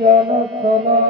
जनशलाकया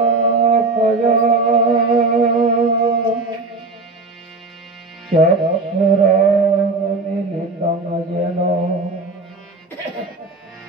चक्षुरुन्मीलितं येन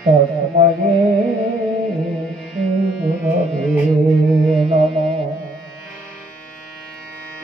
तस्मै श्रीगुरवे नमः।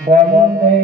वन्दे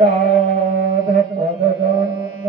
राधपदद्वन्द्व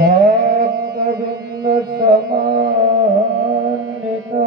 भक्तवृन्दसमान्विता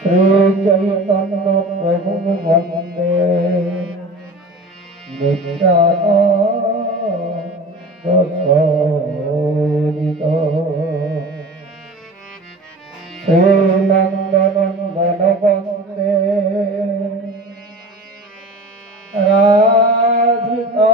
श्रीचैतन्यप्रभुं वन्दे नित्यानन्दसहोदिता। श्रीनन्दनन्दन वन्दे राधिका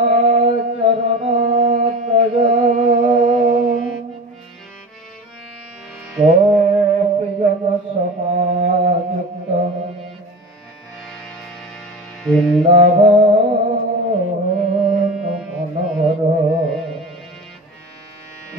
चरणात्तजा गोपीजनसमायुक्तं वृन्दावनमनोहर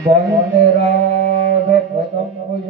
वन्दे राधपदम्बुज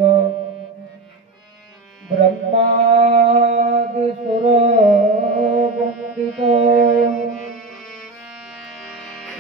ब्रह्मादिसुरवन्दितो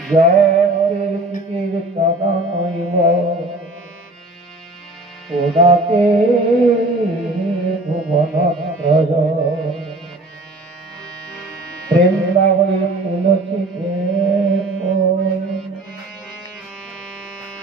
जयकीर्तनैव पुनाते भुवनत्रय। वृन्दावै तुलसी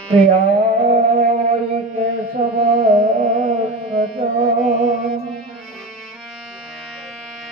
प्रियाय केशव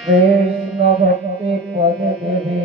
कृष्ण भक्ति पद देवी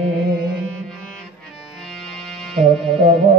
सत्वती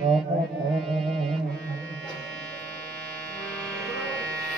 नमः।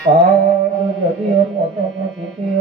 पाद यदियो पतम द्वितीय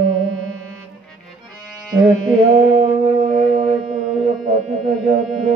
तृतीय पतित यत्र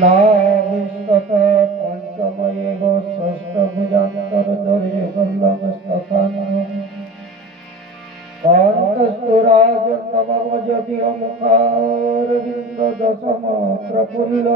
नाभिस्तत पंचमयेव षष्ठभुजान्तर्दर्शकल्लमस्तथान्यं कान्तस्तुराजतमवजति मुखारविन्द दशम प्रफुल्ल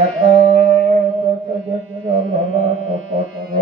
एकादश ललाटपत्र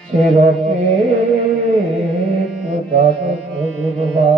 शिरके द्वादश गुरुवा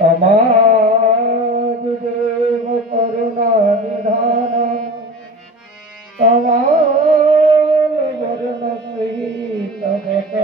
तमादिदेव करुणानिधान तमालवर्णश्रीतवत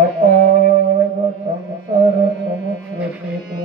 अपार संसार समुद्रसेतु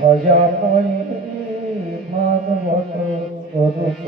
भजामहि भागवत स्वरूप।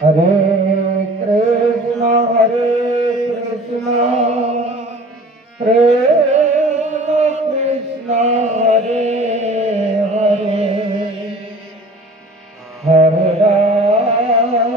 हरे कृष्ण कृष्ण कृष्ण हरे हरे हरे राम राम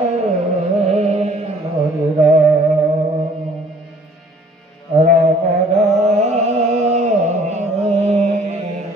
राम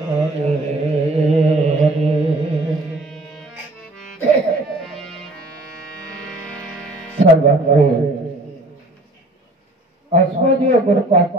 हरे हरे। सर्वत्र अस्मदीय गुरुपाद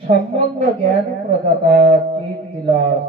संबंध ज्ञान प्रदाता चित विलास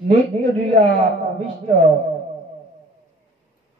नित्य लीला प्रविष्ट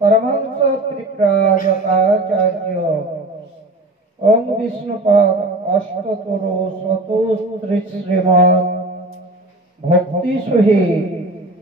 परमहंस त्रिप्राजकाचार्य ओम विष्णुपाद अष्टतरो शतोस्त्री श्रीमद भक्ति सुहे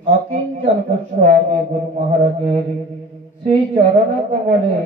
अकिंचन गोस्वामी गुरु महाराजेर श्री चरण कमले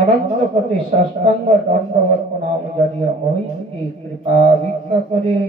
अनंत कोटि साष्टांग दंडवत प्रणाम जानिए महिषी कृपा भिक्षा करे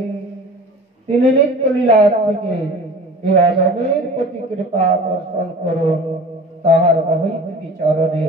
तिनि नित्य लीलात्मिके रामेर प्रति कृपा दर्शन करो ताहार महिषी चरणे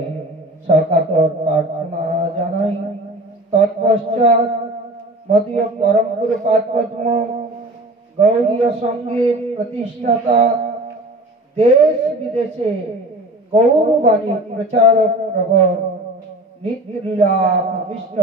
सकातर प्रार्थना जानाई। तत्पश्चात मदीय परम गुरु पादपद्म गौड़ीय संगीत प्रतिष्ठाता देश विदेशे गौरवाणी प्रचारक प्रभर नित्य लीला प्रविष्ट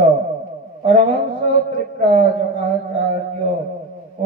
परमहंस त्रिप्राजकाचार्य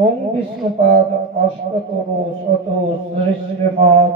ओम विष्णुपाद अष्टतरो शतो श्रीमद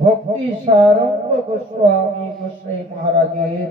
ভক্তি সারঙ্গ গোস্বামী গোসাই মহারাজের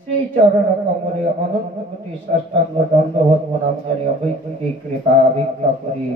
শ্রী চরণ কমলে অনন্ত কোটি সাষ্টাঙ্গ দণ্ডবত প্রণাম জানিয়ে বৈকুণ্ঠিক কৃপা ভিক্ষা করি।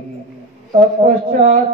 তৎপশ্চাৎ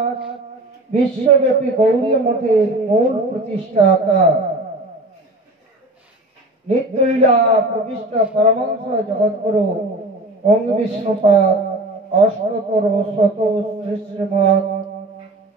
বিশ্বব্যাপী গৌরী মঠের মূল প্রতিষ্ঠাতা নিত্যলীলা প্রবিষ্ট পরমহংস জগৎগুরু অঙ্গ বিষ্ণুপাদ অষ্টতর শত শ্রীমৎ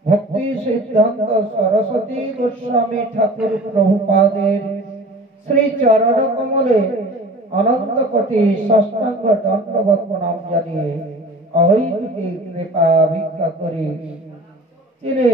ভক্তি সিদ্ধান্ত সরস্বতী গোস্বামী ঠাকুর প্রভুপাদের শ্রী চরণ কমলে অনন্ত কোটি সাষ্টাঙ্গ দণ্ডবত প্রণাম জানিয়ে অহৈতুকী কৃপা ভিক্ষা করি। তিনি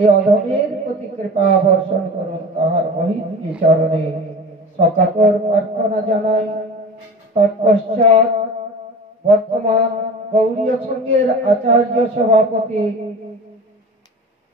এই অধমের প্রতি কৃপা বর্ষণ করুন, তাহার অহৈতুকী চরণে সকাতর প্রার্থনা জানাই। তৎপশ্চাৎ বর্তমান গৌড়ীয় সংঘের আচার্য সভাপতি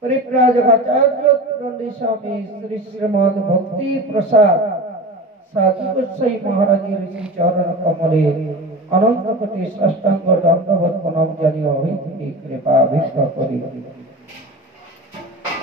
পরিব্রাজকাচার্য ত্রিদণ্ডী স্বামী শ্রী শ্রীমৎ ভক্তি প্রসাদ সাধু গোসাই মহারাজের শ্রী চরণ কমলে অনন্ত কোটি সাষ্টাঙ্গ দণ্ডবত প্রণাম জানিয়ে অহৈতুকী কৃপা ভিক্ষা করি।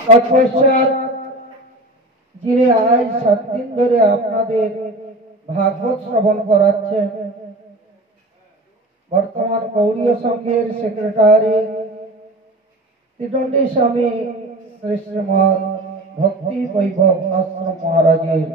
তৎপশ্চাৎ যিনি আজ 7 দিন ধরে আপনাদের ভাগবত শ্রবণ করাচ্ছেন, বর্তমান গৌড়ীয় সংঘের সেক্রেটারি ত্রিদণ্ডী স্বামী শ্রী শ্রীমৎ ভক্তি বৈভব আশ্রম মহারাজের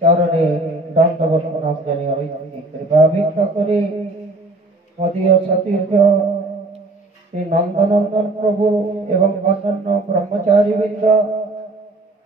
চরণে দণ্ডবত প্রণাম জানিয়ে অহৈতুকী কৃপা ভিক্ষা করি। মদীয় সতীর্থ শ্রী নন্দনন্দন প্রভু এবং অন্যান্য ব্রহ্মচারী বৃন্দ,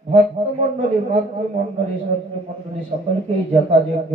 ভক্তমণ্ডলী, মাতৃমণ্ডলী, শত্রুমণ্ডলী সকলকেই যথাযোগ্য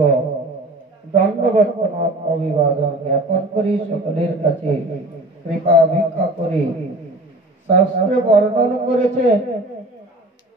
দণ্ডবত প্রণাম অভিবাদন জ্ঞাপন করি। সকলের কাছে কৃপা ভিক্ষা করি। শাস্ত্রে বর্ণন করেছে,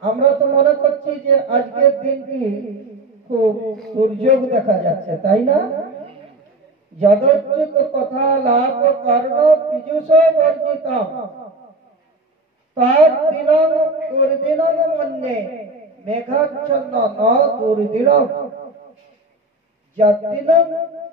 আমরা তো মনে করছি যে আজকের দিনটি খুব দুর্যোগ দেখা যাচ্ছে, তাই না? যদচ্যুত কথা লাভ কর্ণ পীযুষ বর্জিতম তার দিনং দুর্দিনং মন্যে মেঘাচ্ছন্ন ন দুর্দিনং যদ্দিনং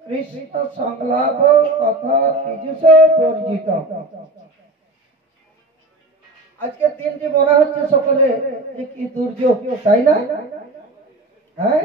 কৃষ্ণ সংলাভ কথা পীযুষ বর্জিতম। আজকের দিনটি মনে হচ্ছে সকলে যে কি দুর্যোগ, তাই না? হ্যাঁ,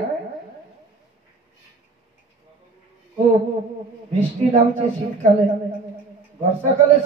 বৃষ্টি নামছে শীতকালে, বর্ষাকালে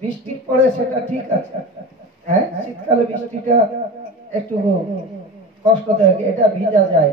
বৃষ্টি পড়ে সেটা ঠিক আছে, হ্যাঁ, শীতকালে বৃষ্টিটা একটু কষ্ট দেয়, এটা ভিজা যায়।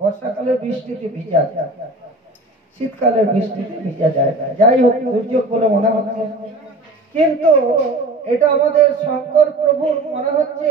বর্ষাকালে বৃষ্টিতে ভিজা যায়, শীতকালে বৃষ্টিতে ভিজা যায় না। যাই হোক, দুর্যোগ বলে মনে হচ্ছে, কিন্তু এটা আমাদের শঙ্কর প্রভুর মনে হচ্ছে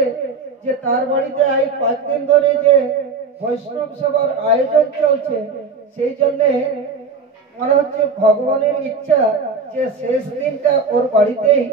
যে তার বাড়িতে এই 5 দিন ধরে যে বৈষ্ণব সভার আয়োজন চলছে, সেই জন্য মনে হচ্ছে ভগবানের ইচ্ছা যে শেষ দিনটা ওর বাড়িতেই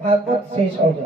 ভাগবত শেষ হবে।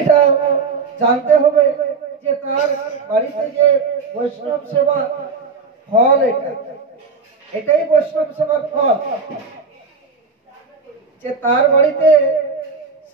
এটা জানতে হবে যে তার বাড়িতে যে বৈষ্ণব সেবা ফল, এটাই বৈষ্ণব সেবার ফল, যে তার বাড়িতে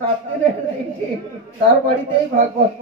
7 দিনের দিনটি তার বাড়িতেই ভাগবত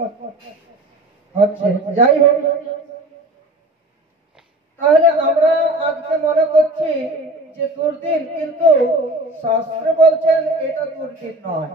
হচ্ছে। যাই হোক, তাহলে আমরা আজকে মনে করছি যে দুর্দিন, কিন্তু শাস্ত্রে বলছেন এটা দুর্দিন নয়।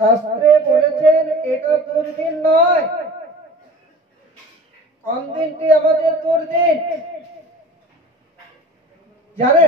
শাস্ত্রে বলেছেন এটা দুর্দিন নয়। কোন দিনটি আমাদের দুর্দিন জানে?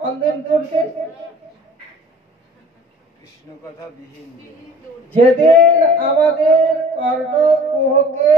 কোন দিন দুর্দিন? যেদিন আমাদের কর্ণকুহকে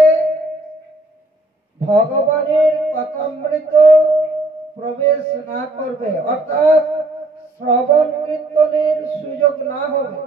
ভগবানের কথামৃত প্রবেশ না করবে, অর্থাৎ শ্রবণ কীর্তনের সুযোগ না হবে,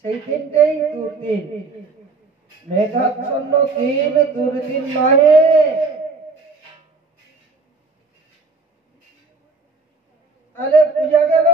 সেই দিনটাই দুর্দিন। মেঘাচ্ছন্ন দিন দুর্দিন নহে। তাহলে বুঝা গেল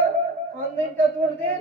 কোন দিনটা দুর্দিন?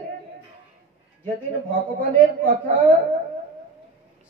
যেদিন ভগবানের কথা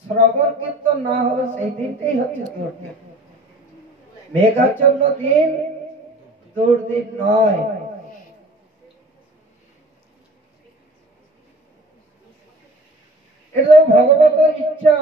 শ্রবণ কীর্তন না হবে, সেই দিনটাই হচ্ছে দুর্দিন। মেঘাচ্ছন্ন দিন দুর্দিন নয়। এটা ভগবতের ইচ্ছা,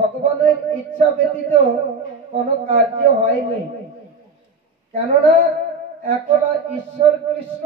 ভগবানের ইচ্ছা ব্যতীত কোন কার্য হয়নি। কেননা একলা ঈশ্বর কৃষ্ণ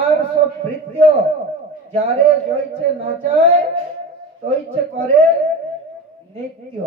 আর সব ভৃত্য যারে জয়ছে নাচায় তৈছে করে নিত্য।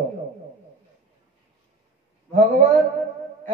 ভগবান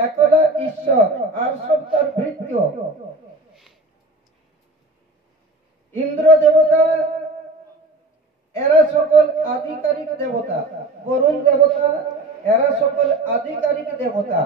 একদা ঈশ্বর আর সব তার ভৃত্য। ইন্দ্র দেবতা এরা সকল আধিকারিক দেবতা, বরুণ দেবতা এরা সকল আধিকারিক দেবতা।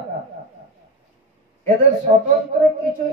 এদের স্বতন্ত্র কিছু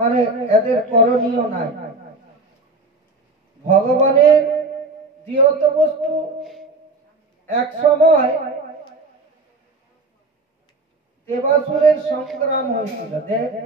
মানে এদের করণীয় নাই। ভগবানের দিয়ত বস্তু এক সময় দেবাসুরের সংগ্রাম হয়েছিল।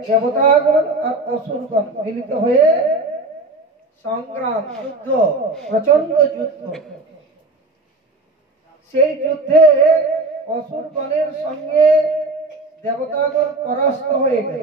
দেবতাগণ আর অসুরগণ মিলিত হয়ে সংগ্রাম, যুদ্ধ, প্রচন্ড যুদ্ধ। সেই যুদ্ধে অসুরগণের সঙ্গে দেবতাগণ পরাস্ত হয়ে গেল।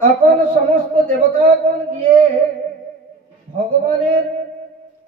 তখন সমস্ত দেবতাগণ গিয়ে ভগবানের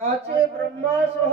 কাছে ব্রহ্মা সহ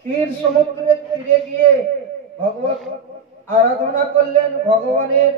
ক্ষীর সমুদ্রের তীরে গিয়ে ভগবান আরাধনা করলেন। ভগবানের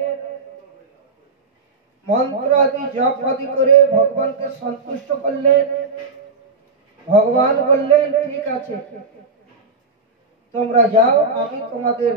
মন্ত্র আদি জপ আদি করে ভগবানকে সন্তুষ্ট করলেন। ভগবান বললেন, ঠিক আছে, তোমরা যাও, আমি তোমাদের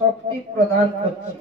শক্তি প্রদান করছি,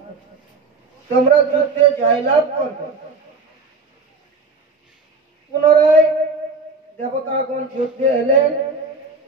তোমরা যুদ্ধে জয়লাভ করবে। পুনরায় দেবতাগণ যুদ্ধে এলেন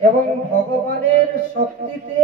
এবং ভগবানের শক্তিতে,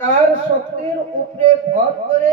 তার শক্তির উপরে ভর করে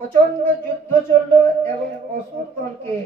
প্রচন্ড যুদ্ধ চলল এবং অসুরগণকে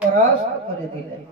পরাস্ত করে দিলেন।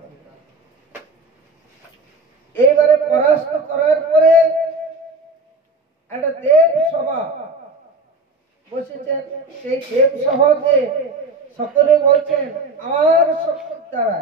এইবারে পরাস্ত করার পরে একটা দেব সভা বসেছেন। সেই দেব সভাতে সকলে বলছেন আমার শক্তির দ্বারা,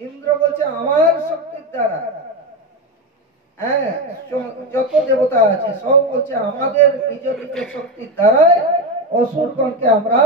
ইন্দ্র বলছে আমার শক্তির দ্বারা, হ্যাঁ, যত দেবতা আছে সব বলছে আমাদের নিজ নিজ শক্তির দ্বারা অসুরগণকে আমরা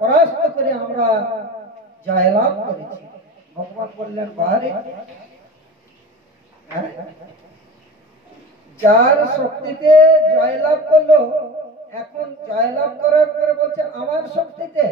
পরাস্ত করে আমরা জয়লাভ করেছি। ভগবান বললেন, বারে যার শক্তিতে জয়লাভ করলো, এখন জয়লাভ করার পরে বলছে আমার শক্তিতে।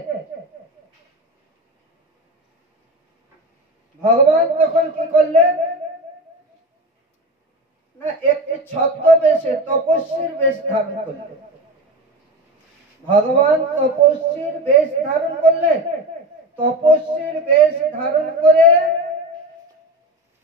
ভগবান তখন কি করলেন না, একটি ছদ্মবেশে তপস্বীর বেশ ধারণ করলেন। ভগবান তপস্বীর বেশ ধারণ করলেন। তপস্বীর বেশ ধারণ করে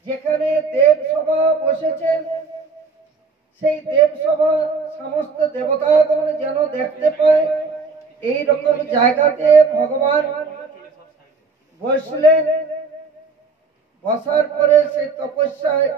যেখানে দেবসভা বসেছেন, সেই দেবসভা সমস্ত দেবতাগণ যেন দেখতে পায়, এই রকম জায়গাতে ভগবান বসলেন। বসার পরে সেই তপস্যায়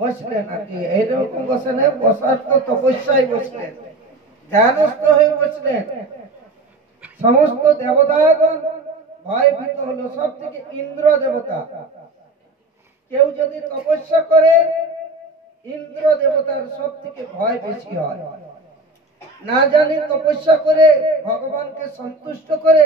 বসলেন, আর কি এইরকম বসে না, বসার তো তপস্যায় বসলেন, ধ্যানস্থ হয়ে বসলেন। সমস্ত দেবতাগণ ভয়ভীত হলো, সব থেকে ইন্দ্র দেবতা। কেউ যদি তপস্যা করে, ইন্দ্র দেবতার সব থেকে ভয় বেশি হয়। না জানি তপস্যা করে ভগবানকে সন্তুষ্ট করে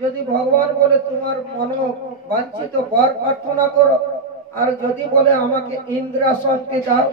যদি ভগবান বলে তোমার মন বাঞ্ছিত বর প্রার্থনা করো, আর যদি বলে আমাকে ইন্দ্রাসনকে দাও,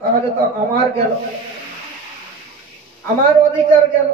তাহলে তো আমার গেল, আমার অধিকার গেল।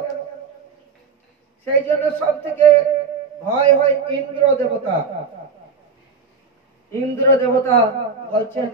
সেই জন্য সব থেকে ভয় হয় ইন্দ্র দেবতা। ইন্দ্র দেবতা বলছেন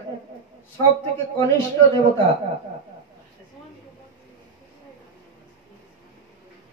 সব থেকে কনিষ্ঠ দেবতা।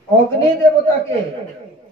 অগ্নি দেবতাকে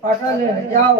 পাঠালেন, যাও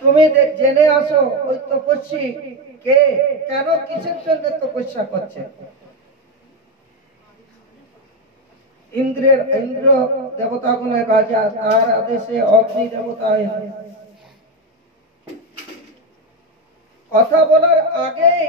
তুমি জেনে আসো ওই তপস্বী কে, কেন কিসের জন্য তপস্যা করছে। ইন্দ্র দেবতাগণের রাজা, তার আদেশে অগ্নি দেবতা কথা বলার আগেই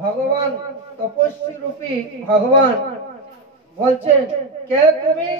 ভগবান তপস্বী রূপী ভগবান বলছেন, কে তুমি?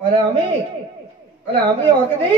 বলে আমি। বলে আমি অগ্নি।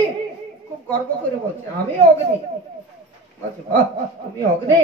খুব গর্ব করে বলছে আমি অগ্নি। বলছে বাহ, তুমি অগ্নি?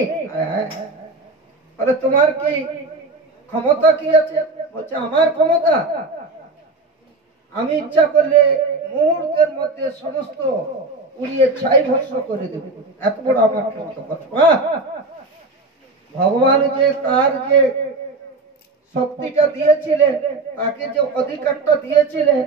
বলে তোমার কি ক্ষমতা কি আছে? বলছে আমার ক্ষমতা, আমি ইচ্ছা করলে মুহূর্তের মধ্যে সমস্ত উড়িয়ে ছাই ভস্ম করে দেব, এত বড় আমার ক্ষমতা। ভগবান যে তার যে শক্তিটা দিয়েছিলেন, তাকে যে অধিকারটা দিয়েছিলেন,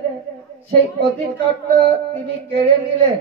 সেই অধিকারটা তিনি কেড়ে নিলেন।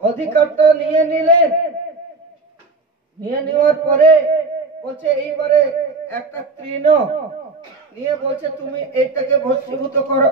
অধিকারটা নিয়ে নিলেন, নিয়ে নেওয়ার পরে বলছে এইবারে একটা তৃণ নিয়ে বলছে তুমি এইটাকে ভস্মীভূত করো।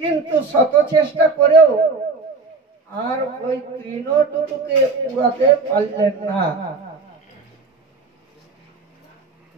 কিন্তু শত চেষ্টা করেও আর ওই তৃণটুকুকে পুরাতে পারলেন না,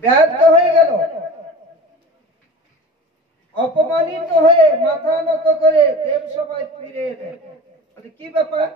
ব্যর্থ হয়ে গেল। অপমানিত হয়ে মাথা নত করে দেব সভায় ফিরে এলেন। কি ব্যাপার?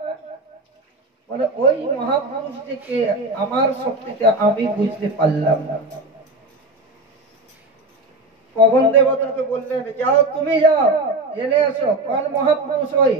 বলে ওই মহাপুরুষটিকে আমার শক্তিতে আমি বুঝতে পারলাম না। পবন দেবতাকে বললেন, যাও তুমি যাও, জেনে আসো কোন মহাপুরুষ ওই।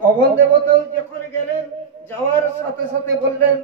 পবন দেবতাও যখন গেলেন, যাওয়ার সাথে সাথে বললেন,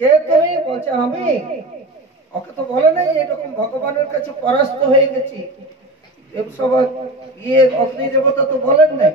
কে তুমি? বলছে আমি। ওকে তো বলে নাই এরকম ভগবানের কাছে পরাস্ত হয়ে গেছি। দেবসভা গিয়ে অগ্নি দেবতা তো বলেন নাই।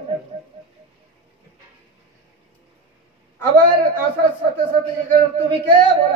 আবার আসার সাথে সাথে তুমি কে? বলে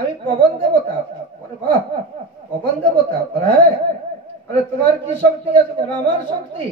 আমি পবন দেবতা। বলে বাহ, পবন দেবতা? বলে হ্যাঁ। বলে তোমার কি শক্তি আছে? বলে আমার শক্তি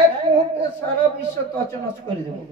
এক মুহূর্তে সারা বিশ্ব তছনছ করে দেবো,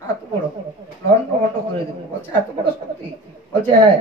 এত বড় লন্ডভন্ড করে দেবো। বলছে এত বড় শক্তি? বলছে হ্যাঁ।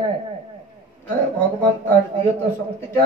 ভগবান তার দিয়ত শক্তিটা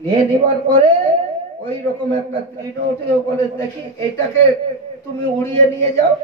নিয়ে নেবার পরে ওই রকম একটা তৃণ উঠে বলে, দেখি এটাকে তুমি উড়িয়ে নিয়ে যাও,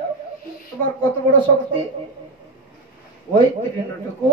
তোমার কত বড় শক্তি। ওই তৃণটুকু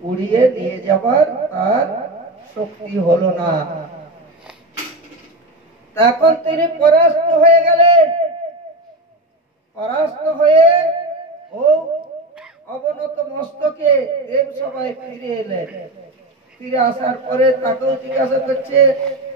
উড়িয়ে নিয়ে যাবার তার শক্তি হলো না। তখন তিনি পরাস্ত হয়ে গেলেন। পরাস্ত হয়ে ও অবনত মস্তকে দেব সভায় ফিরে এলেন। ফিরে আসার পরে তাকেও জিজ্ঞাসা করছে,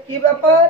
কি ব্যাপার?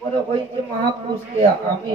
বলে ওই যে মহাপুরুষকে আমি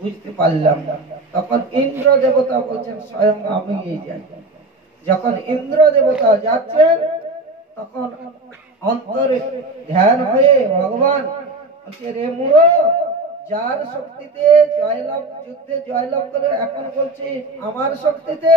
বুঝতে পারলাম না। তখন ইন্দ্র দেবতা বলছেন, স্বয়ং আমি যাই। যখন ইন্দ্র দেবতা যাচ্ছেন, তখন অন্তরে ধ্যান হয়ে ভগবান বলছে, রে মুড়ো, যার শক্তিতে জয়লাভ, যুদ্ধে জয়লাভ করে, এখন বলছি আমার শক্তিতে?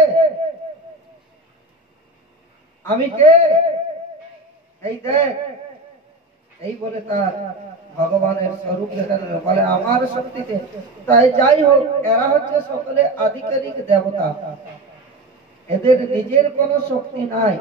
আমি কে? এই দেখ। এই বলে তার ভগবানের স্বরূপ দেখানো। বলে আমার শক্তিতে। তাই যাই হোক, এরা হচ্ছে সকলে আধিকারিক দেবতা, এদের নিজের কোনো শক্তি নাই।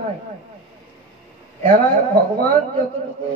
এরা ভগবান যতটুকু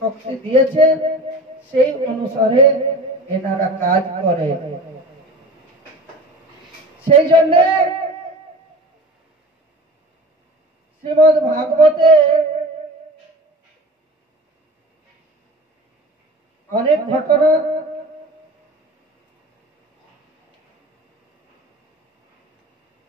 শক্তি দিয়েছেন সেই অনুসারে এনারা কাজ করে। সেই জন্য শ্রীমদ্ ভাগবতে অনেক ঘটনা,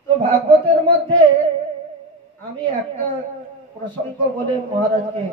তো ভাগবতের মধ্যে আমি একটা প্রসঙ্গ বলে মহারাজকে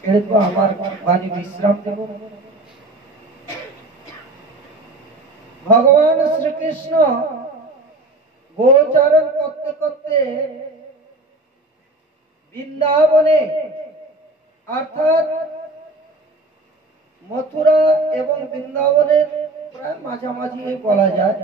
ছেড়ে দেব, আমার বাণী বিশ্রাম দেব। ভগবান শ্রীকৃষ্ণ গোচারণ করতে করতে বৃন্দাবনে, অর্থাৎ মথুরা এবং বৃন্দাবনের প্রায় মাঝামাঝি বলা যায়,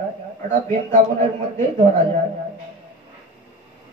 এটা বৃন্দাবনের মধ্যেই ধরা যায়।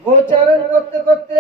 গোচারণ করতে করতে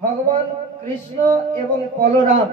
ভগবান কৃষ্ণ এবং বলরাম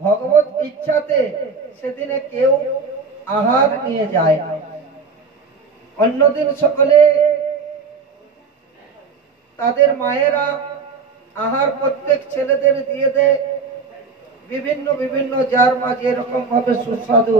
ভগবত ইচ্ছাতে সেদিনে কেউ আহার নিয়ে যায়। অন্যদিন সকলে তাদের মায়েরা আহার প্রত্যেক ছেলেদের দিয়ে দেয়, বিভিন্ন বিভিন্ন যার মাঝে এরকম ভাবে সুস্বাদু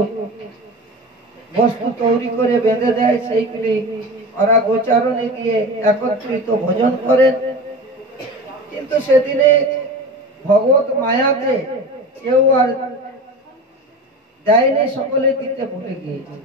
বস্তু তৈরি করে বেঁধে দেয়, সেইগুলি ওরা গোচারণে গিয়ে একত্রিত ভোজন করেন। কিন্তু সেদিনে ভগবত মায়াতে কেউ আর দেয়নি, সকলে দিতে ভুলে গিয়েছে।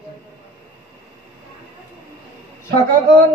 সখাগণ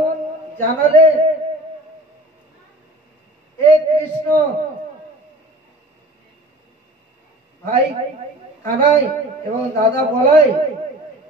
জানালে, এ কৃষ্ণ, ভাই কানাই এবং দাদা বলাই,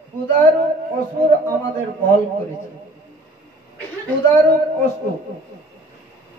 ক্ষুধারু অসুর আমাদের বল করেছে। ক্ষুধারু অসুর,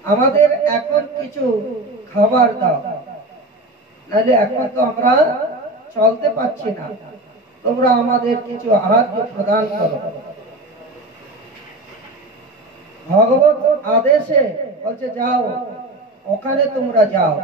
আমাদের এখন কিছু খাবার দাও, নাহলে এখন তো আমরা চলতে পারছি না, তোমরা আমাদের কিছু সাহায্য প্রদান করো। ভগবত আদেশে বলছে যাও, ওখানে তোমরা যাও।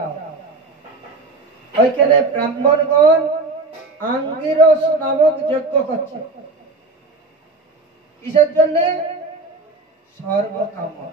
ওইখানে ব্রাহ্মণগণ আঙ্গিরস নামক যজ্ঞ করছে। কিসের জন্য? স্বর্গ কামনা।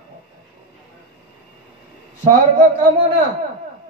স্বর্গ কামনা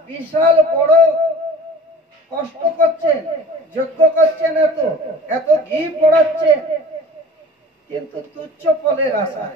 বিশাল বড় কষ্ট করছে, যজ্ঞ করছেন, এত ঘি পড়াচ্ছে, কিন্তু তুচ্ছ ফলের আশা।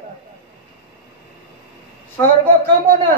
স্বর্গ কামনা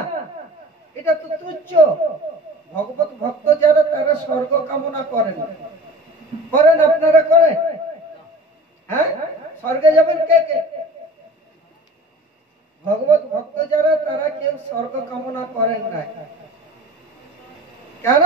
এটা তো তুচ্ছ। ভগবত ভক্ত যারা তারা স্বর্গ কামনা করেন, করেন আপনারা করেন? হ্যাঁ, স্বর্গে যাবেন কে কে? ভগবত ভক্ত যারা তারা কেউ স্বর্গ কামনা করেন না। কেন?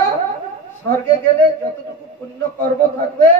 স্বর্গে গেলে যতটুকু পুণ্য কর্ম থাকবে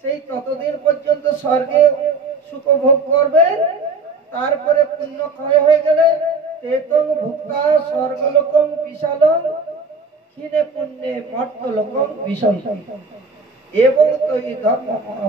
সেই ততদিন পর্যন্ত স্বর্গে সুখ ভোগ করবেন। তারপরে পুণ্য ক্ষয় হয়ে গেলে তেতং ভুক্তা স্বর্গলোকং বিশালং ক্ষীণে পুণ্যে মর্ত্যলোকং বিশালং এবং তৈ ধর্ম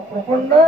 প্রপন্না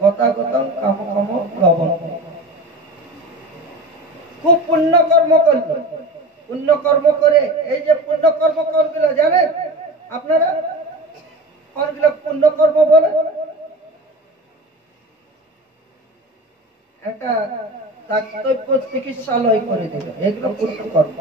গতাগতং কামকাম লবণ। খুব পুণ্য কর্ম করবে, পুণ্য কর্ম করে, এই যে পুণ্য কর্ম করগুলো জানেন আপনারা কোনগুলো পুণ্য কর্ম বলে? একটা দাতব্য চিকিৎসালয় করে দিল, এগুলো পুণ্য কর্ম।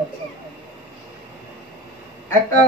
একটা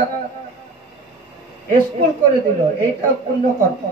স্কুল করে দিল, এইটা পুণ্য কর্ম।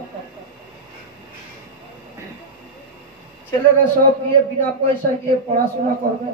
ছেলেরা সব গিয়ে বিনা পয়সা গিয়ে পড়াশোনা করবে,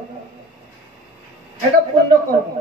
এটা পুণ্য কর্ম।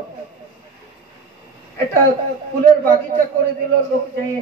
এটা ফুলের বাগিচা করে দিল, লোক যাইয়ে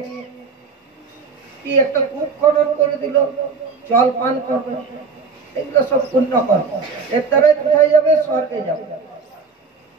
কি একটা কূপ খনন করে দিল, জল পান করবে, এগুলো সব পুণ্য কর্ম। এর দ্বারাই কোথায় যাবে? স্বর্গে যাবে।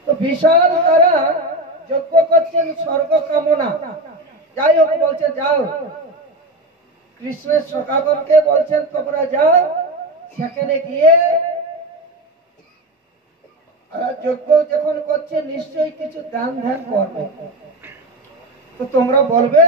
তো বিশাল তারা যজ্ঞ করছেন স্বর্গ কামনা। যাই হোক, বলছে যাও, কৃষ্ণের সখাগণকে বলছেন তোমরা যাও, সেখানে গিয়ে যজ্ঞ যখন করছে নিশ্চয়ই কিছু দান ধ্যান করবে। তো তোমরা বলবে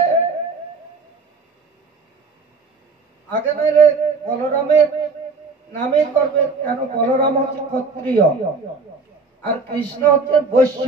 আগে নইলে বলরামের নামে করবে। কেন? বলরাম হচ্ছে ক্ষত্রিয় আর কৃষ্ণ হচ্ছে বৈশ্য।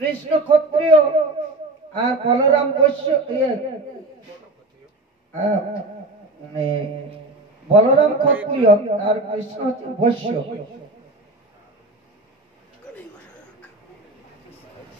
কৃষ্ণ ক্ষত্রিয় আর বলরাম বৈশ্য। বলরাম ক্ষত্রিয় আর কৃষ্ণ হচ্ছে বৈশ্য।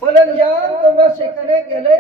বলেন যাও তোমরা সেখানে গেলে,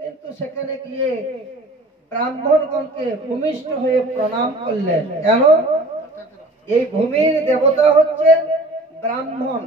কিন্তু সেখানে গিয়ে ব্রাহ্মণগণকে ভূমিষ্ঠ হয়ে প্রণাম করলেন। কেন? এই ভূমির দেবতা হচ্ছে ব্রাহ্মণ,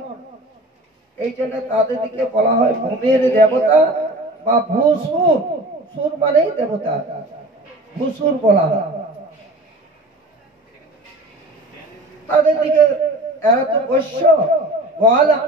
এই জন্য তাদের দিকে বলা হয় ভূমির দেবতা বা ভূসুর। সুর মানেই দেবতা, ভূসুর বলা হয় তাদের দিকে। এরা তো বৈশ্য গোয়ালা,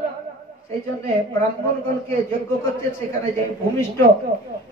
সেই জন্য ব্রাহ্মণগণকে যজ্ঞ করছে, সেখানে যে ভূমিষ্ঠ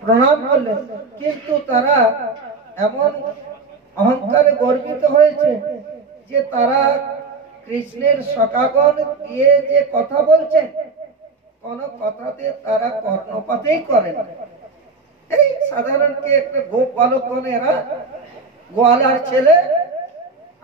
প্রণাম করলেন। কিন্তু তারা এমন অহংকারে গর্বিত হয়েছে যে তারা কৃষ্ণের সখাগণ গিয়ে যে কথা বলছে কোন কথাতে তারা কর্ণপাতেই করে না। এই সাধারণ কি একটা গোপ বালকগণ, এরা গোয়ালার ছেলে,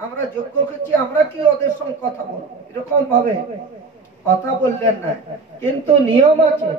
আমরা যজ্ঞ করছি, আমরা কি ওদের সঙ্গে কথা বলবো, এরকম ভাবে কথা বললেন না। কিন্তু নিয়ম আছে,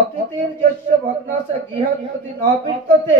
অতিথির যস্য ভগ্নাশ গৃহাৎ যদি ন বীর্যতে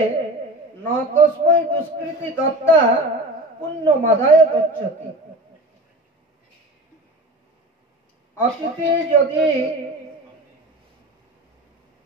ন তস্মৈ দুষ্কৃতি দত্তা পুণ্য মাদায় গচ্ছতি। অতিথি যদি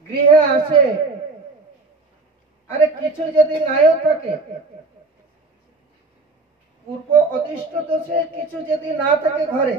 গৃহে আসে, আরে কিছু যদি নাও থাকে, পূর্ব অদৃষ্ট দোষে কিছু যদি না থাকে ঘরে,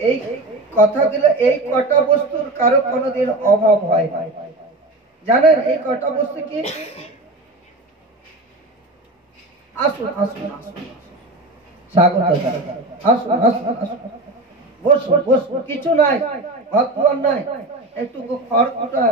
এই কথাগুলো, এই কটা বস্তুর কারো কোনোদিন অভাব হয় না। জানেন এই কটা বস্তু কি? আসুন আসুন আসুন, স্বাগত, আসুন আসুন আসুন, বসুন বসুন, কিছু নাই, ভাত নাই, একটু খড়কুটা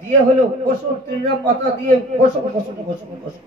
দিয়ে হলেও বসুন, তৃণা পাতা দিয়ে বসুন বসুন বসুন বসুন।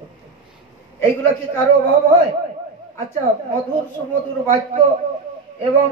এইগুলা কি কারো অভাব হয়? আচ্ছা, মধুর সুমধুর বাক্য এবং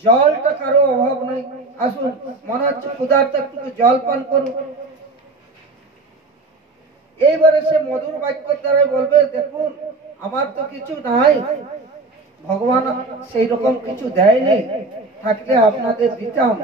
জলটা কারো অভাব নাই। আসুন, মনে হচ্ছে ক্ষুধার্ত, একটু জল পান করুন। এইবারে সে মধুর বাক্যের দ্বারা বলবে, দেখুন আমার তো কিছু নাই, ভগবান সেই রকম কিছু দেয়নি, থাকলে আপনাদের দিতাম,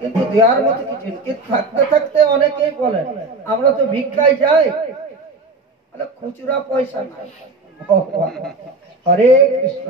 কিন্তু দেওয়ার মতো কিছু নেই। কিন্তু থাকতে থাকতে অনেকেই বলেন আমরা তো ভিক্ষায় যাই, খুচরা পয়সা নাই। ভগবান হরে কৃষ্ণ,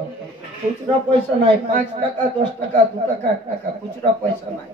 খুচরা পয়সা নাই, 5 টাকা 10 টাকা 2 টাকা 1 টাকা খুচরা পয়সা নাই।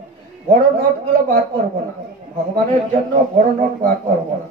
বড় নোট গুলো বার করবো না, ভগবানের জন্য বড় নোট বার করবো না।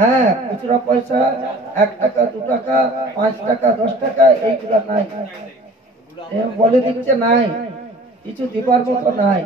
হ্যাঁ, খুচরা পয়সা 1 টাকা 2 টাকা 5 টাকা 10 টাকা এইগুলা নাই, বলে দিচ্ছে নাই, কিছু দিবার মতো নাই।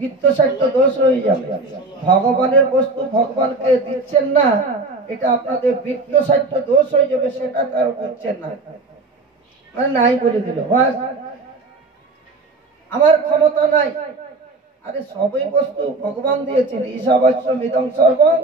বিত্তশাস্ত্র দোষ হয়ে যাবে। ভগবানের বস্তু ভগবানকে দিচ্ছেন না, এটা আপনাদের বিত্তশাস্ত্র দোষ হয়ে যাবে, সেটা তার বুঝছেন না, মানে নাই বলে দিল। আমার ক্ষমতা নাই। আরে সবই বস্তু ভগবান দিয়েছেন। ঈশাবাস্য মিদং সর্বং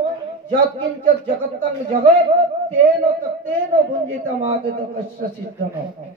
যৎকিঞ্চিৎ জগত্তং জগৎ তেন তত্তেন ভুঞ্জিতম আদিত কস্য সিদ্ধম।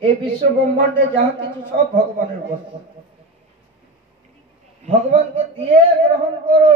এই বিশ্ব ব্রহ্মাণ্ডে যাহা কিছু সব ভগবানের বস্তু। ভগবানকে দিয়ে গ্রহণ করো।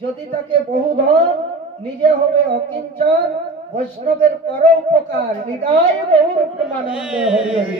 যদি তাকে বহু ধন, নিজে হবে অকিঞ্চন, বৈষ্ণবের কর উপকার, হৃদয় বহু প্রেমানন্দে হরি হরি।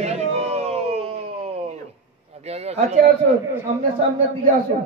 আচ্ছা আসুন, সামনে সামনে দিকে আসুন।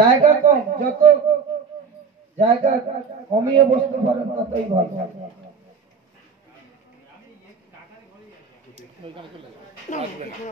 জায়গা কম, যত জায়গা কমিয়ে বসতে পারেন ততই ভালো।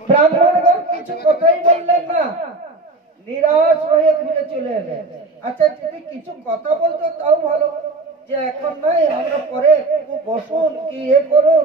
ব্রাহ্মণগণ কিছু কথাই বললেন না, নিরাশ হয়ে ঘুরে চলে এলেন। আচ্ছা, যদি কিছু কথা বলতো তাও ভালো, যে এখন নাই, আমরা পরে বসুন, কি এ করুন,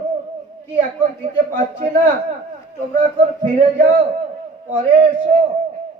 কি এখন দিতে পারছি না, তোমরা এখন ফিরে যাও, পরে এসো,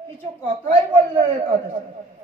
কিছু কথাই বললেন তাদের।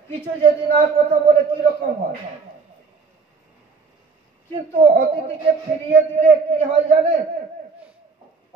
কিছু যদি না কথা বলে কি রকম হয়? কিন্তু অতিথিকে ফিরিয়ে দিলে কি হয় জানে?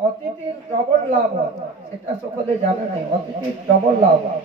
অতিথির ডবল লাভ হয়, সেটা সকলে জানে নাই। অতিথির ডবল লাভ হয়।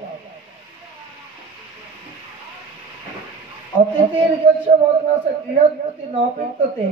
অতিথির যস্য ভগ্নাসে গৃহপতি ন পীড়িততে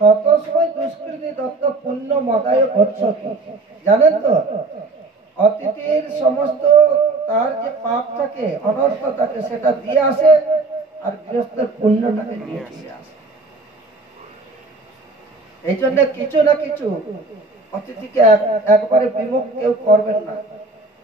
ততস্মৈ দুষ্কৃতি দত্ত পুণ্য মদায় গচ্ছতি। জানেন তো, অতিথির সমস্ত তার যে পাপ থাকে, অনর্থ থাকে, সেটা দিয়ে আসে, আর গৃহস্থের পুণ্যটাকে দিয়ে আসে। এই জন্য কিছু না কিছু অতিথিকে একবারে বিমুখ কেউ করবেন না,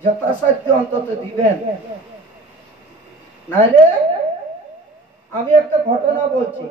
যথাসাধ্য অন্তত দিবেন। নাইলে আমি একটা ঘটনা বলছি।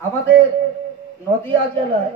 আমাদের নদিয়া জেলায়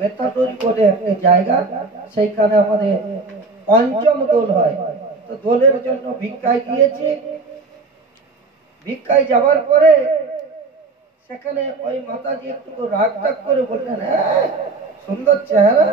বেথাডোরি বলে একটা জায়গা, সেইখানে আমাদের পঞ্চম দোল হয়। তো দোলের জন্য ভিক্ষায় গিয়েছি। ভিক্ষায় যাওয়ার পরে সেখানে ওই মাতাজি একটু রাগ টাগ করে বললেন, সুন্দর চেহারা,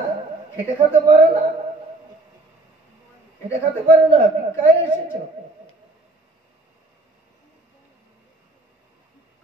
খেটে খেতে পারে না, খেটে খেতে পারে না, ভিক্ষায় এসেছো।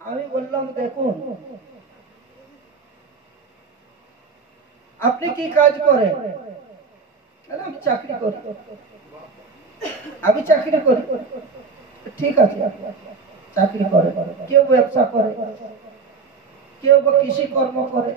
আমি বললাম, দেখুন আপনি কি কাজ করেন? আমি চাকরি করি। আমি চাকরি করি। ঠিক আছে, চাকরি করে, কেউ ব্যবসা করে, কেউ বা কৃষি কর্ম করে,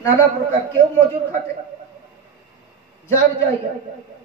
নানা প্রকার, কেউ মজুর খাটে, যার জায়গা।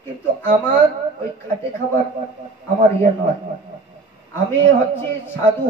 কিন্তু আমার ওই খাটে খাবার আমার ইয়ে নয়। আমি হচ্ছি সাধু,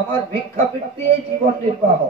আমার ভিক্ষাবৃত্তি জীবন নির্বাহ।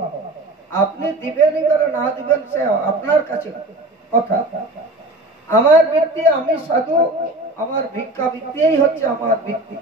আপনি দিবেন এবারে না দিবেন সে আপনার কাছে কথা। আমার বৃত্তি, আমি সাধু, আমার ভিক্ষাবৃত্তি হচ্ছে আমার বৃত্তি,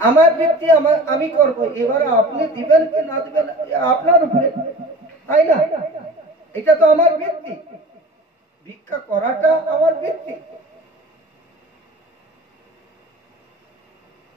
আমার বৃত্তি আমি করবো। এবারে আপনি দিবেন কি না দিবেন আপনার উপরে, তাই না? এটা তো আমার বৃত্তি, ভিক্ষা করাটা আমার বৃত্তি।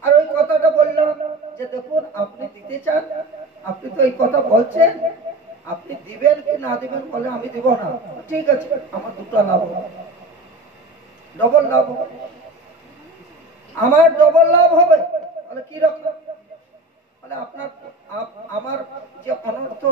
আর ওই কথাটা বললাম যে দেখুন, আপনি দিতে চান, আপনি তো এই কথা বলছেন, আপনি দিবেন কি না দিবেন, বলে আমি দিব না। ঠিক আছে, আমার দুটো লাভ হবে, ডবল লাভ হবে, আমার ডবল লাভ হবে। বলে কি রকম? মানে আপনার আমার যে অনর্থ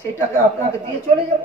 সেটাকে আপনাকে দিয়ে চলে যাব,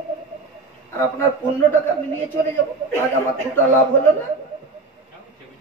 আর আপনার পুণ্যটাকে আমি নিয়ে চলে যাব। আজ আমার দুটো লাভ হলো না।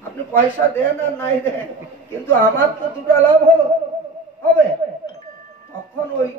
আপনি পয়সা দেন আর নাই দেন, কিন্তু আমার তো দুটো লাভ হবে। তখন ওই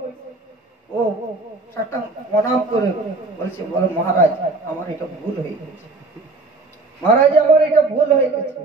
ও সাটা প্রণাম করে বলছে, বলে মহারাজ আমার এটা ভুল হয়ে গেছে, মহারাজ আমার এটা ভুল হয়ে গেছে,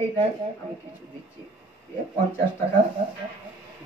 এই নাই আমি কিছু দিচ্ছি। 50 টাকা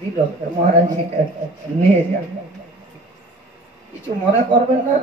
দিল, মহারাজ এটা নিয়ে যান, কিছু মনে করবেন না,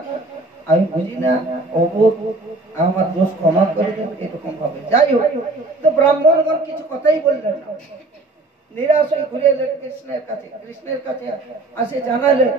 আমি বুঝি না, আমার দোষ ক্ষমা করে দেন, এরকম ভাবে। যাই হোক, তো ব্রাহ্মণগণ কিছু কথাই বললেন না, নিরাশ হয়ে ঘুরে এলেন কৃষ্ণের কাছে। কৃষ্ণের কাছে আসে জানালেন,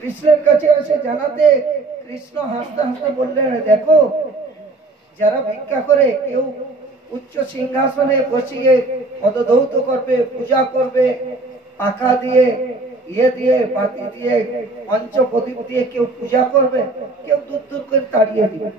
কৃষ্ণের কাছে আসে জানাতে কৃষ্ণ হাসতে হাসতে বললেন, দেখো যারা ভিক্ষা করে, কেউ উচ্চ সিংহাসনে বসিয়ে পদধৌত করবে, পূজা করবে, পাখা দিয়ে, ইয়ে দিয়ে, বাতি দিয়ে, পঞ্চপ্রদীপ দিয়ে কেউ পূজা করবে, কেউ দূর দূর করে তাড়িয়ে দিবে,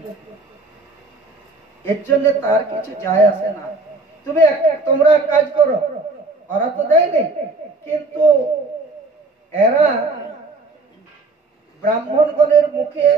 এর জন্য তার কিছু যায় আসে না। তুমি তোমরা কাজ করো, ওরা তো দেয়নি, কিন্তু এরা ব্রাহ্মণগণের মুখে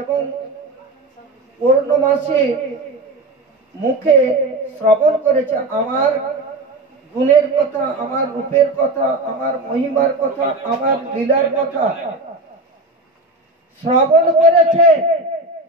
এবং পূর্ণমাসী মুখে শ্রবণ করেছে আমার গুণের কথা, আমার রূপের কথা, আমার মহিমার কথা, আমার লীলার কথা শ্রবণ করেছে,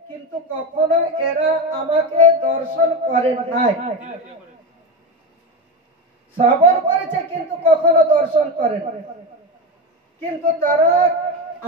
কিন্তু কখনো এরা আমাকে দর্শন করেন নাই। শ্রবণ করেছে কিন্তু কখনো দর্শন করেন, কিন্তু তারা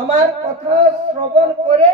আমার কথা শ্রবণ করে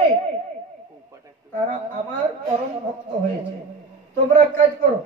তারা আমার পরম ভক্ত হয়েছে। তোমরা কাজ করো,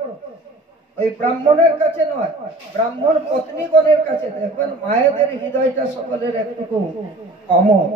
ওই ব্রাহ্মণের কাছে নয়, ব্রাহ্মণ পত্নীগণের কাছে। দেখবেন মায়েদের হৃদয়টা সকলের একটুকু কমল,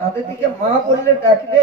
তাদের দিকে মা বললে ডাকলে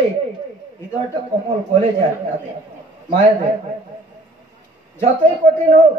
হৃদয়টা কমল গলে যায় তাদের মায়েদের, যতই কঠিন হোক।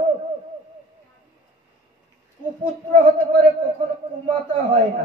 কুপুত্র হতে পারে, কখনো কুমাতা হয় না,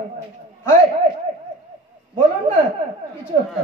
হয় বলুন না কিছু একটা,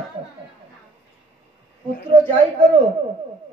পুত্র যাই করো,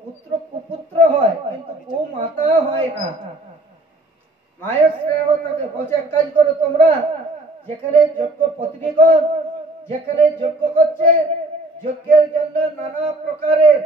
পুত্র কুপুত্র হয় কিন্তু কুমাতা হয় না। মায়ের স্নেহ থাকে। বলছে এক কাজ করো তোমরা, যেখানে যজ্ঞ পত্নীগণ যেখানে যজ্ঞ করছে, যজ্ঞের জন্য নানা প্রকারের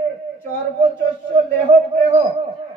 চর্বচস্য লেহ প্রেহ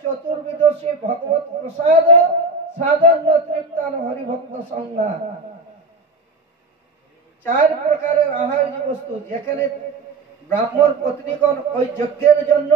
চতুর্বিদশী ভগবত প্রসাদ সাধন তৃপ্তান হরিভক্ত সংজ্ঞা, 4 প্রকারের আহার্য বস্তু, যেখানে ব্রাহ্মণ পত্নীগণ ওই যজ্ঞের জন্য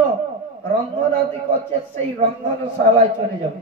রন্ধন আদি করছে, সেই রন্ধনশালায় চলে যাবে,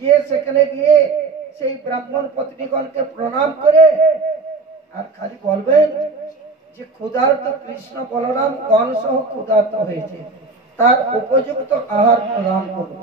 গিয়ে সেখানে গিয়ে সেই ব্রাহ্মণ পত্নীগণকে প্রণাম করে আর খালি বলবেন যে ক্ষুধার্ত কৃষ্ণ বলরাম গণ সহ ক্ষুধার্ত হয়েছে, তার উপযুক্ত আহার প্রদান করব।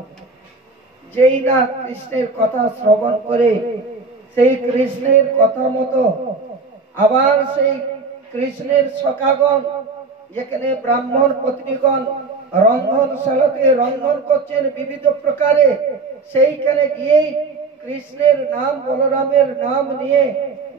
যেই না কৃষ্ণের কথা শ্রবণ করে সেই কৃষ্ণের কথা মতো আবার সেই কৃষ্ণের সখাগণ, যেখানে ব্রাহ্মণ পত্নীগণ রন্ধনশালাতে রন্ধন করছেন বিবিধ প্রকারে, সেইখানে গিয়েই কৃষ্ণের নাম বলরামের নাম নিয়ে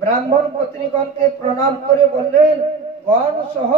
ব্রাহ্মণ পত্নীগণকে প্রণাম করে বললেন, গণ সহ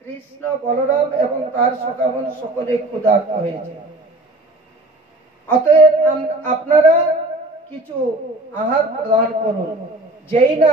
কৃষ্ণ বলরাম এবং তার সখাগণ সকলে ক্ষুধার্ত হয়েছে, অতএব আপনারা কিছু আহার প্রদান করুন। যেই না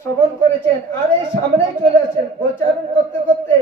শ্রবণ করেছেন, আর এই সামনে চলে আসেন, গোচারণ করতে করতে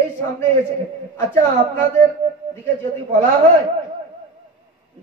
এই সামনে এসে, আচ্ছা আপনাদের দিকে যদি বলা হয়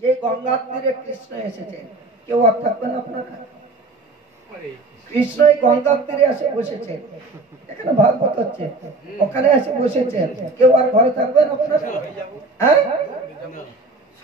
যে গঙ্গার তীরে কৃষ্ণ এসেছে, কেউ আর থাকবেন আপনারা? কৃষ্ণ এই গঙ্গার তীরে এসে বসেছে, এখানে ভাগবত হচ্ছে, ওখানে এসে বসেছে, কেউ আর ঘরে থাকবেন আপনারা? হ্যাঁ,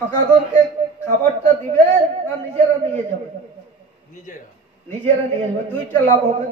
সখাগণকে খাবারটা দিবেন না নিজেরা নিয়ে যাবেন? নিজেরা নিয়ে যাবে, দুইটা লাভ হবে।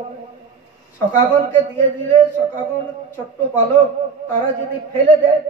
সখাগণকে দিয়ে দিলে সখাগণ ছোট্ট বালক, তারা যদি ফেলে দেয়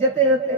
যেতে যেতে,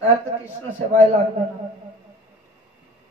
তাহলে তো কৃষ্ণ সেবায় লাগবে না।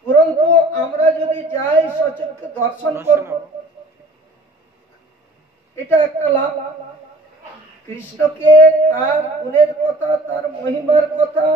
পরন্তু আমরা যদি যাই সচক্ষে দর্শন করব, এটা একটা লাভ। কৃষ্ণকে তার গুণের কথা, তার মহিমার কথা,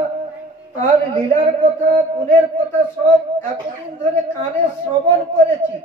তার লীলার কথা, গুণের কথা সব এতদিন ধরে কানে শ্রবণ করেছি,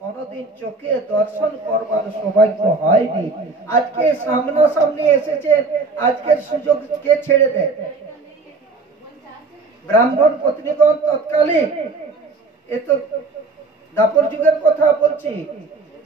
কোনদিন চোখে দর্শন করবার সৌভাগ্য হয়নি। আজকে সামনাসামনি এসেছে, আজকের সুযোগ কে ছেড়ে দেয়? ব্রাহ্মণ পত্নীগণ তৎকালীন, এ তো দাপর যুগের কথা বলছি,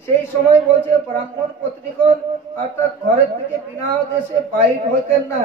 সেই সময় বলছে ব্রাহ্মণ পত্নীগণ অর্থাৎ ঘরের থেকে বিনা আদেশে বাইর হইতেন না,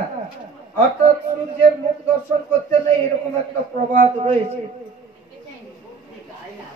অর্থাৎ সূর্যের মুখ দর্শন করতেন না, এরকম একটা প্রবাদ রয়েছে।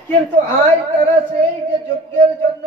কিন্তু আজ তারা সেই যে যজ্ঞের জন্য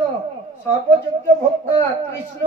সর্বযোগ্য ভোক্তা কৃষ্ণ,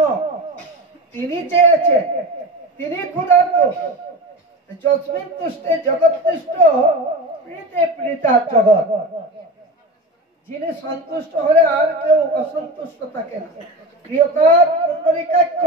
তিনি চেয়েছেন, তিনি ক্ষুধার্ত। যস্মিন তুষ্টে জগৎ তুষ্ট, প্রীতে প্রীতা জগৎ। যিনি সন্তুষ্ট হলে আর কেউ অসন্তুষ্ট থাকে না। প্রিয়তার পুণ্ডরিকাক্ষ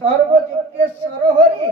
সর্বযজ্ঞেশ্বর হরি,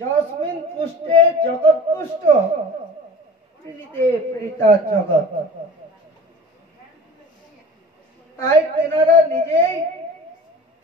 যস্মিন তুষ্টে জগৎ তুষ্ট, প্রীতে প্রীতা জগৎ। তাই তেনারা নিজেই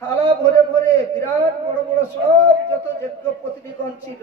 থালা ভরে ভরে, বিরাট বড় বড় সব যত যজ্ঞ পত্নীগণ ছিল,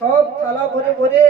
সব থালা ভরে ভরে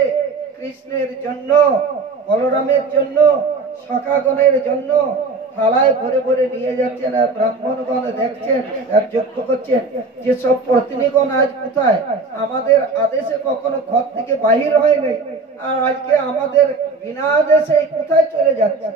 কৃষ্ণের জন্য, বলরামের জন্য, সখাগণের জন্য থালায় ভরে ভরে নিয়ে যাচ্ছেন। আর ব্রাহ্মণগণ দেখছেন আর যজ্ঞ করছেন যে সব পত্নীগণ আজ কোথায়? আমাদের আদেশে কখনো ঘর থেকে বাহির হয়নি, আর আজকে আমাদের বিনা আদেশে কোথায় চলে যাচ্ছে?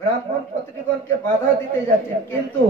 ব্রাহ্মণ পত্নীগণকে বাধা দিতে যাচ্ছেন, কিন্তু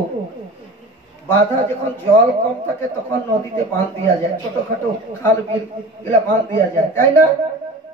বাধা যখন জল কম থাকে তখন নদীতে বাঁধ দিয়া যায়, ছোটখাটো খাল বিল গুলা বাঁধ দিয়া যায়, তাই না?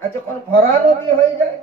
আর যখন ভরা নদী হয়ে যায়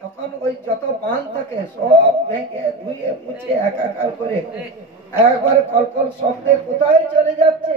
তখন ওই যত বাঁধ থাকে সব ভেঙে ধুয়ে মুছে একাকার করে একবারে কলকল শব্দে কোথায় চলে যাচ্ছে?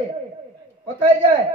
কোথায় যায়?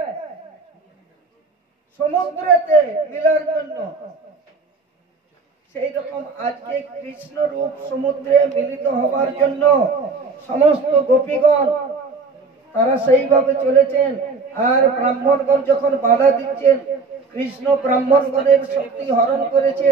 সমুদ্রেতে মিলার জন্য। সেই রকম আজকে কৃষ্ণ রূপ সমুদ্রে মিলিত হবার জন্য সমস্ত গোপীগণ তারা সেইভাবে চলেছেন। আর ব্রাহ্মণগণ যখন বাধা দিচ্ছেন, কৃষ্ণ ব্রাহ্মণগণের শক্তি হরণ করেছে,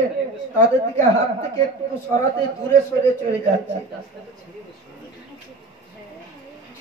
তাদের দিকে হাত থেকে একটু সরাতে দূরে সরে চলে যাচ্ছে।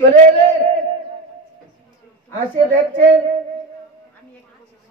চলে এলেন, আসে দেখছেন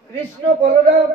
কৃষ্ণ বলরাম,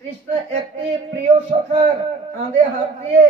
কৃষ্ণ একটি প্রিয় সখার কাঁধে হাত দিয়ে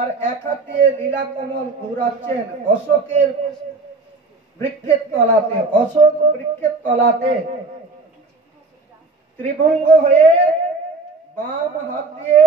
আর এক হাত দিয়ে লীলা কমল ঘুরাচ্ছেন অশোকের বৃক্ষের তলাতে। অশোক বৃক্ষের তলাতে ত্রিভঙ্গ হয়ে বাম হাত দিয়ে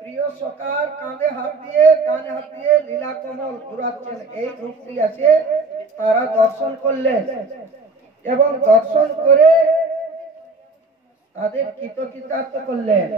প্রিয় সখার কাঁধে হাত দিয়ে, ডান হাত দিয়ে লীলা কমল ঘুরাচ্ছেন। এই রূপটি আছে, তারা দর্শন করলেন এবং দর্শন করে তাদের কৃতকৃতার্থ করলেন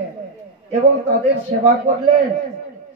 এবং তাদের সেবা করলেন।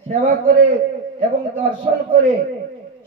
সেবা করে এবং দর্শন করে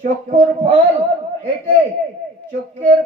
চক্ষুর ফল এটাই। চক্ষের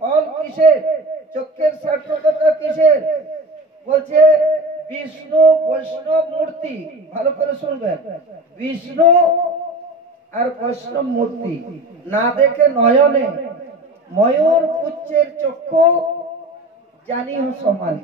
ফল কিসের? চক্ষের সার্থকতা কিসের? বলছে বিষ্ণু বৈষ্ণব মূর্তি। ভালো করে শুনবেন, বিষ্ণু আর বৈষ্ণব মূর্তি না দেখে নয়নে ময়ূর পুচ্ছের চক্ষু জানি সমান।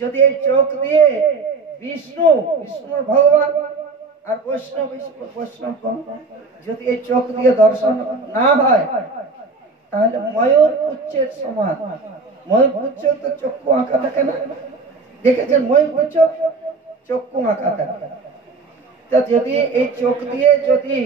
যদি এই চোখ দিয়ে বিষ্ণু, বিষ্ণুর ভগবান আর বৈষ্ণব, বৈষ্ণব যদি এই চোখ দিয়ে দর্শন না হয় তাহলে ময়ূর পুচ্ছের সমান। ময়ূর পুচ্ছ তো চক্ষু আঁকা থাকে না, দেখেছেন? ময়ূর পুচ্ছ চক্ষু আঁকা থাকে। তা যদি এই চোখ দিয়ে যদি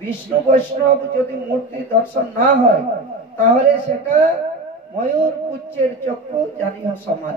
বিষ্ণু বৈষ্ণব যদি মূর্তি দর্শন না হয় তাহলে সেটা ময়ূর পুচ্ছের চক্ষু জানিও সমান,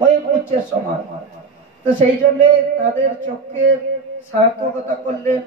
ময়ূর পুচ্ছের সমান। তো সেই জন্য তাদের চক্ষের সার্থকতা করলেন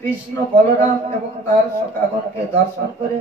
কৃষ্ণ বলরাম এবং তার সখাগণকে দর্শন করে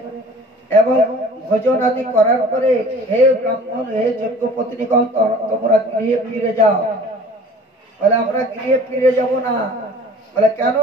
এবং ভোজন আদি করার পরে, হে ব্রাহ্মণ, হে যজ্ঞপত্নীগণ, তোমরা গৃহে ফিরে যাও। বলে আমরা গৃহে ফিরে যাব না। বলে কেন?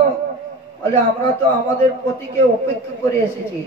বলে আমরা তো আমাদের পতিকে অপেক্ষা করে এসেছি,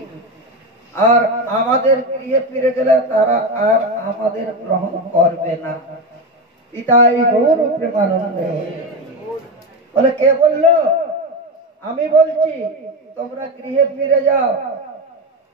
আর আমাদের গৃহে ফিরে গেলে তারা আর আমাদের গ্রহণ করবে না। পিতাই গৌর প্রেমানন্দে। বলে কে বললো? আমি বলছি, তোমরা গৃহে ফিরে যাও।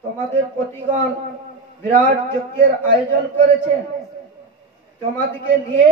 তোমাদের পতিগণ বিরাট যজ্ঞের আয়োজন করেছেন, তোমাদিকে নিয়ে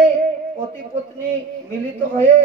পতি পত্নী মিলিত হয়ে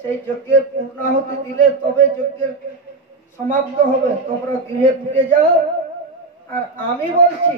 সেই যজ্ঞের পূর্ণাহুতি দিলে তবে যজ্ঞের সমাপ্ত হবে। তোমরা গৃহে ফিরে যাও। আর আমি বলছি,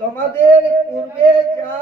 তোমাদের পূর্বে যা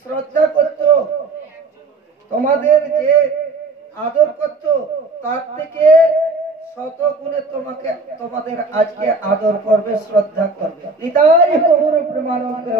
শ্রদ্ধা করত, তোমাদের যে আদর করত, তার থেকে শত গুণে তোমাদের আজকে আদর করবে, শ্রদ্ধা করবে। নিতাই গৌর প্রেমানন্দে।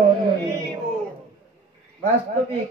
বাস্তবিক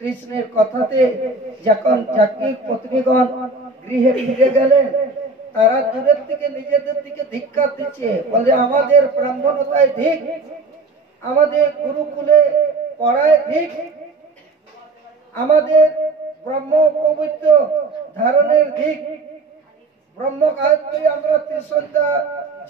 কৃষ্ণের কথাতে যখন যাজ্ঞিক পত্নীগণ গৃহে ফিরে গেলেন, তারা দূরের থেকে নিজেদের দিকে ধিক্কার দিচ্ছে, বলে আমাদের ব্রাহ্মণতায় ধিক, আমাদের গুরুকুলে পড়ায় ধিক, আমাদের ব্রহ্ম পবিত্র ধারণের দিক, ব্রহ্ম গায়ত্রী আমরা ত্রিসন্ধ্যা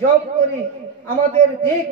জপ করি, আমাদের দিক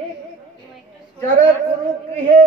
যারা গুরু গৃহে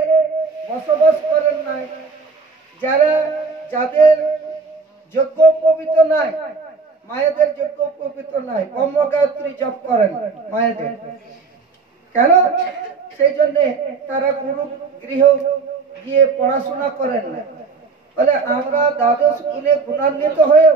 বসবাস করেন নাই, যাদের যোগ্য পবিত্র নাই, মায়েদের যোগ্য পবিত্র নাই, ব্রহ্ম গায়ত্রী জপ করেন মায়েদের। কেন? সেই জন্য তারা গুরু গৃহ গিয়ে পড়াশোনা করেন না। বলে আমরা দ্বাদশ গুণে গুণান্বিত হয়েও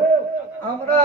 আমরা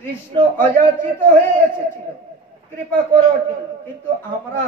কৃষ্ণ অযাচিত হয়ে এসেছিল কৃপা করার জন্য, কিন্তু আমরা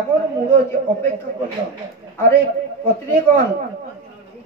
এমন মূঢ় যে অপেক্ষা করলাম। আরে পত্নীগণ,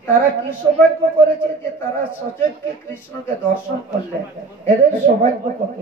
তারা কি সৌভাগ্য করেছে যে তারা সচক্ষে কৃষ্ণকে দর্শন করলেন। এদের সৌভাগ্য কত!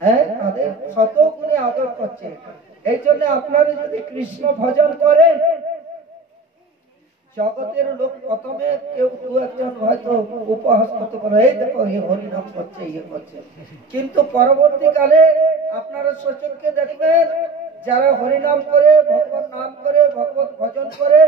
হ্যাঁ, তাদের শত গুণে আদর করছে। এই জন্য আপনারা যদি কৃষ্ণ ভজন করেন, জগতের লোক প্রথমে কেউ দু একজন হয়তো উপহাস করতে পারে, এই দেখো এ হরিনাম করছে, ইয়ে করছে, কিন্তু পরবর্তীকালে আপনারা সচক্ষে দেখবেন যারা হরিনাম করে, ভগবান নাম করে, ভগবত ভজন করে,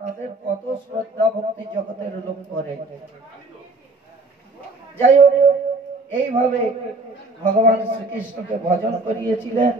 তাদের কত শ্রদ্ধা ভক্তি জগতের লোক করে। যাই হোক, এইভাবে ভগবান শ্রীকৃষ্ণকে ভজন করিয়েছিলেন।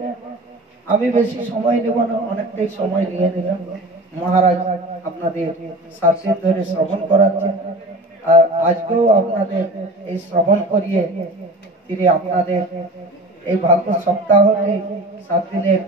আমি বেশি সময় নেব না, অনেকটাই সময় নিয়ে নিলাম। মহারাজ আপনাদের শাস্ত্র ধরে শ্রবণ করাচ্ছেন, আর আজকেও আপনাদের এই শ্রবণ করিয়ে তিনি আপনাদের এই ভাগ্য সপ্তাহটি 7 দিনের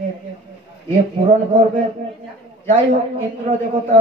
ইয়ে পূরণ করবেন। যাই হোক, ইন্দ্র দেবতা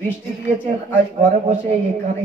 বৃষ্টি দিয়েছেন, আজ ঘরে বসে এখানে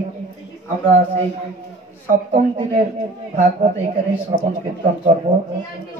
আমরা সেই সপ্তম দিনের ভাগবত এখানে শ্রবণ কীর্তন করব।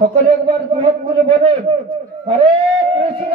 সকলে একবার দুহাত তুলে বলুন হরে কৃষ্ণ,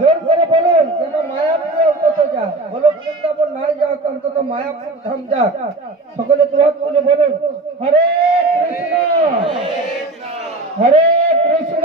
জোর করে বলুন, যেন মায়াপুরে অন্তত যা, বলো বৃন্দাবন নাই যাও, অন্তত মায়াপুর ধাম যা। সকলে দুহাত তুলে বলুন হরে কৃষ্ণ, হরে কৃষ্ণ,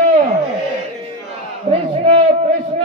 কৃষ্ণ কৃষ্ণ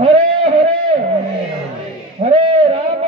হরে হরে, হরে রাম,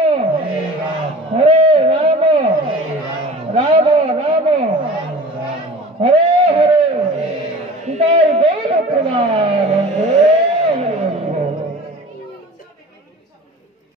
হরে রাম, রাম রাম হরে হরে। গৌর প্রেমানন্দে।